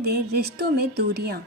दें रिश्तों में दूरियां।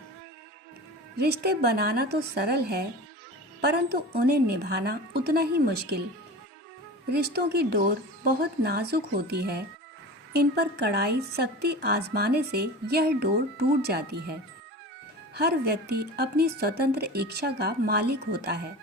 रिश्ते बनाना तो सरल है, परंतु उन्हें निभाना उतना ही मुश्किल। रिश्तों की डोर बहुत नाजुक होती है। इन पर कड़ाई सख्ती आजमाने से यह डोर टूट जाती है। हर व्यक्ति अपनी स्वतंत्र इच्छा का मालिक होता है।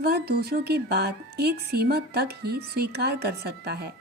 वह दूसरों की बात एक सीमा तक ही स्वीकार कर सकता है,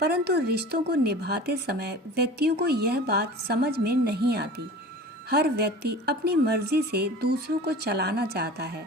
परंतु रिश्तों को निभाते समय व्यक्तियों को यह बात समझ में नहीं आती। हर व्यक्ति अपनी मर्जी से दूसरों को चलाना चाहता है।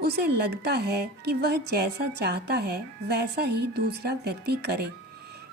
उसे लगता है कि वह जैसा चाहता है वैसा ही दूसरा व्यक्ति करे।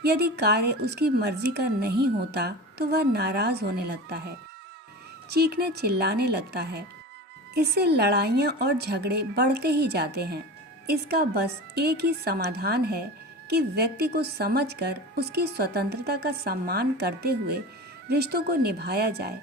यदि कार्य उसकी मर्जी का नहीं होता तो वह नाराज होने लगता है, चीखने चिल्लाने लगता है। इससे लड़ाइयाँ और झगड़े बढ़ते ही जाते हैं। इसका बस एक ही समाधान है कि व्यक्ति को समझकर उसकी स्वतंत्रता का सम्मान करते हुए रिश्तों को निभाया जाए।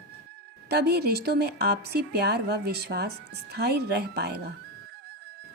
तभी रिश्तों में आपसी प्यार व विश्वास स्थायी रह पाएगा।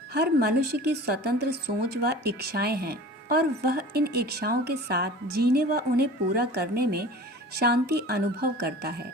हर मनुष्य की स्वतंत्र सोच व इच्छाएं हैं और वह इन इच्छाओं के साथ जीने व उन्हें पूरा करने में शांति अनुभव करता है।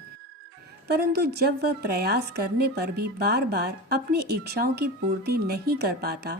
परंतु जब वह प्रयास करने पर भी बार बार अपनी इच्छाओं की पूर्ति नहीं कर पाता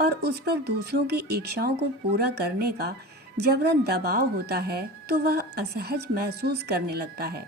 और उस पर दूसरों की इच्छाओं को पूरा करने का जबरन दबाव होता है, तो वह असहज महसूस करने लगता है,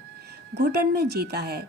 घुटन में जीता है।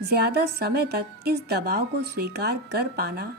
ज्यादा समय तक इस दबाव को स्वीकार कर पाना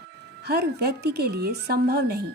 हर व्यक्ति के लिए संभव नहीं,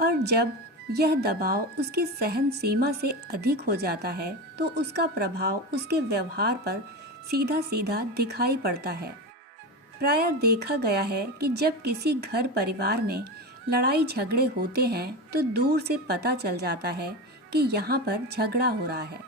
और जब यह दबाव उसकी सहन सीमा से अधिक हो जाता है तो उसका प्रभाव उसके व्यवहार पर सीधा सीधा दिखाई पड़ता है। प्रायः देखा गया है कि जब किसी घर परिवार में लड़ाई झगड़े होते हैं तो दूर से पता चल जाता है कि यहाँ पर झगड़ा हो रहा है।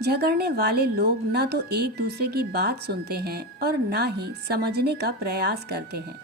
झगड़ने वाले लोग न तो एक दूसरे की बात सुनते हैं और न ही समझने का प्रयास करते हैं।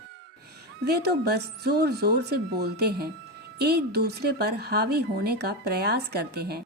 वे तो बस जोर जोर से बोलते हैं, एक दूसरे पर हावी होने का प्रयास करते हैं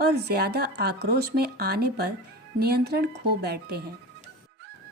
और ज्यादा आक्रोश में आने पर नियंत्रण खो बैठते हैं।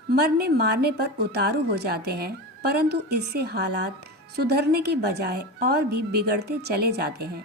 मरने मारने पर उतारू हो जाते हैं, परंतु इससे हालात सुधरने की बजाय और भी बिगड़ते चले जाते हैं।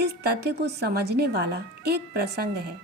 इस तथ्य को समझने वाला एक प्रसंग है।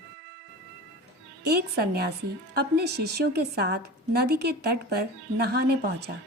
एक सन्यासी अपने शिष्यों के साथ नदी के तट पर नहाने पहुंचा।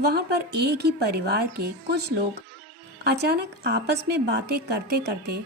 वहां पर एक ही परिवार के कुछ लोग अचानक आपस में बातें करते करते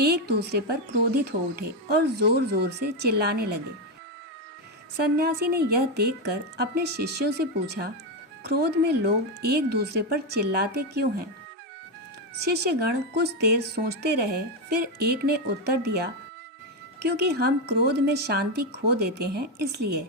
एक दूसरे पर क्रोधित हो उठे और जोर जोर से चिल्लाने लगे। सन्यासी ने यह देखकर अपने शिष्यों से पूछा, क्रोध में लोग एक दूसरे पर चिल्लाते क्यों हैं? शिष्यगण कुछ देर सोचते रहे, फिर एक ने उत्तर दिया, क्योंकि हम क्रोध में शांति खो देते हैं इसलिए।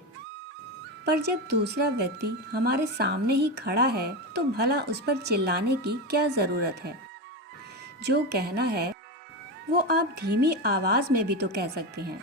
पर जब दूसरा व्यक्ति हमारे सामने ही खड़ा है तो भला उस पर चिल्लाने की क्या जरूरत है? जो कहना है वो आप धीमी आवाज में भी तो कह सकते हैं।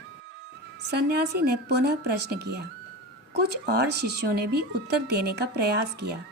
सन्यासी ने पुनः प्रश्न किया। कुछ और शिष्यों ने भी उत्तर देने का प्रयास किया,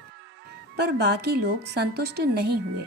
पर बाकी लोग संतुष्ट नहीं हुए।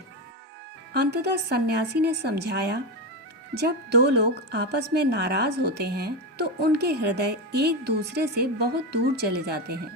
अंततः सन्यासी ने समझाया, जब दो लोग आपस में नाराज होते हैं तो उनके हृदय एक दूसरे से बहुत दूर चले जाते हैं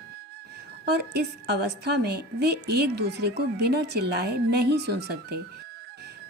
और इस अवस्था में वे एक दूसरे को बिना चिल्लाए नहीं सुन सकते।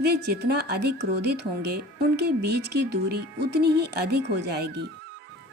वे जितना अधिक क्रोधित होंगे उनके बीच की दूरी उतनी ही अधिक हो जाएगी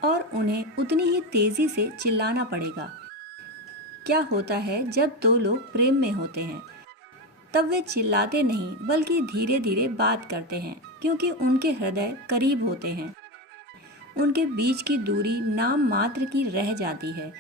और उन्हें उतनी ही तेजी से चिल्लाना पड़ेगा। क्या होता है जब दो लोग प्रेम में होते हैं? तब वे चिल्लाते नहीं बल्कि धीरे धीरे बात करते हैं, क्योंकि उनके हृदय करीब होते हैं। उनके बीच की दूरी नाम मात्र की रह जाती है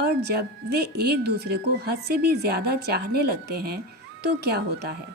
और जब वे एक दूसरे को हद से भी ज्यादा चाहने लगते हैं तो क्या होता है?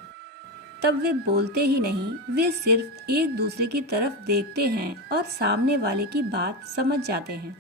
तब वे बोलते ही नहीं, वे सिर्फ एक दूसरे की तरफ देखते हैं और सामने वाले की बात समझ जाते हैं।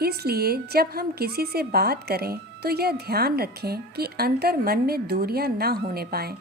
इसलिए जब हम किसी से बात करें तो यह ध्यान रखें कि अंतर मन में दूरियां ना होने पाएं।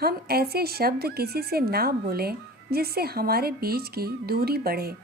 हम ऐसे शब्द किसी से ना बोलें जिससे हमारे बीच की दूरी बढ़े।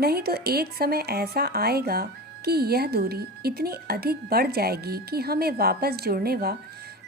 नहीं तो एक समय ऐसा आएगा कि यह दूरी इतनी अधिक बढ़ जाएगी कि हमें वापस जुड़ने व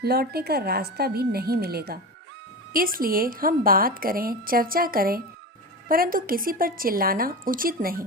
लौटने का रास्ता भी नहीं मिलेगा। इसलिए हम बात करें, चर्चा करें, परंतु किसी पर चिल्लाना उचित नहीं।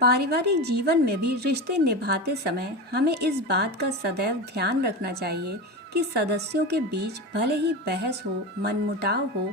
पारिवारिक जीवन में भी रिश्ते निभाते समय हमें इस बात का सदैव ध्यान रखना चाहिए कि सदस्यों के बीच भले ही बहस हो, मनमुटाव हो,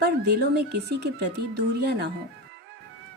पर दिलों में किसी के प्रति दूरियां ना हो।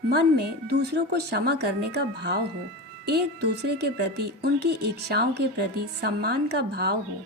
मन में दूसरों को क्षमा करने का भाव हो, एक दूसरे के प्रति उनकी इच्छाओं के प्रति सम्मान का भाव हो।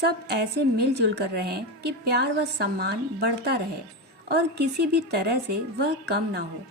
सब ऐसे मिलजुल कर रहें कि प्यार व सम्मान बढ़ता रहे और किसी भी तरह से वह कम ना हो।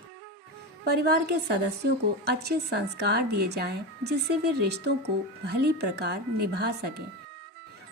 परिवार के सदस्यों को अच्छे संस्कार दिए जाएं, जिससे वे रिश्तों को भली प्रकार निभा सकें,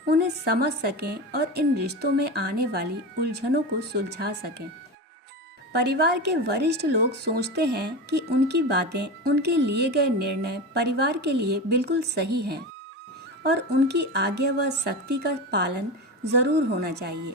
उन्हें समझ सकें और इन रिश्तों में आने वाली उलझनों को सुलझा सकें। परिवार के वरिष्ठ लोग सोचते हैं कि उनकी बातें, उनके लिए गए निर्णय परिवार के लिए बिल्कुल सही हैं और उनकी आज्ञा व सख्ती का पालन जरूर होना चाहिए,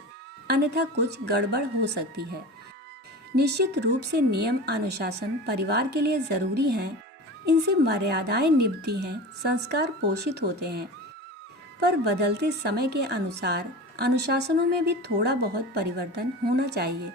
अन्यथा कुछ गड़बड़ हो सकती है। निश्चित रूप से नियम अनुशासन परिवार के लिए जरूरी हैं, इनसे मर्यादाएं निभती हैं, संस्कार पोषित होते हैं। पर बदलते समय के अनुसार अनुशासनों में भी थोड़ा बहुत परिवर्तन होना चाहिए,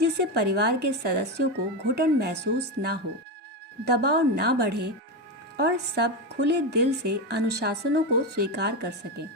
जिससे परिवार के सदस्यों को घुटन महसूस ना हो, दबाव ना बढ़े और सब खुले दिल से अनुशासनों को स्वीकार कर सकें।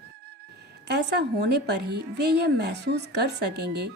ऐसा होने पर ही वे यह महसूस कर सकेंगे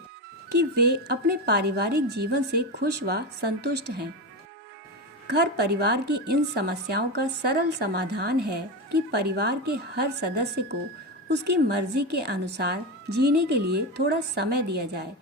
कि वे अपने पारिवारिक जीवन से खुश व संतुष्ट हैं। घर परिवार की इन समस्याओं का सरल समाधान है कि परिवार के हर सदस्य को उसकी मर्जी के अनुसार जीने के लिए थोड़ा समय दिया जाए।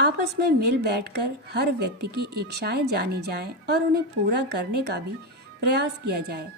आपस में मिल बैठकर हर व्यक्ति की इच्छाएं जानी जाएं और उन्हें पूरा करने का भी प्रयास किया जाए।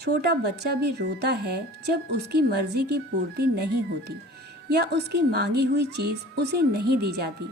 छोटा बच्चा भी रोता है जब उसकी मर्जी की पूर्ति नहीं होती या उसकी मांगी हुई चीज उसे नहीं दी जाती।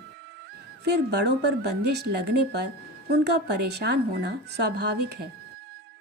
फिर बड़ों पर बंदिश लगने पर उनका परेशान होना स्वाभाविक है।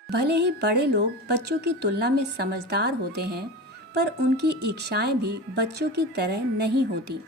भले ही बड़े लोग बच्चों की तुलना में समझदार होते हैं, पर उनकी इच्छाएं भी बच्चों की तरह नहीं होती,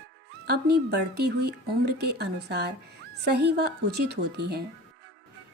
अपनी बढ़ती हुई उम्र के अनुसार सही व उचित होती हैं।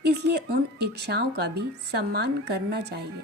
इसलिए उन इच्छाओं का भी सम्मान करना चाहिए।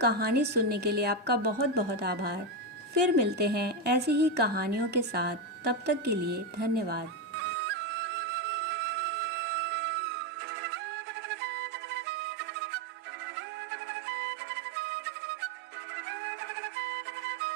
कहानी सुनने के लिए आपका बहुत बहुत आभार। फिर मिलते हैं ऐसी ही कहानियों के साथ। तब तक के लिए धन्यवाद।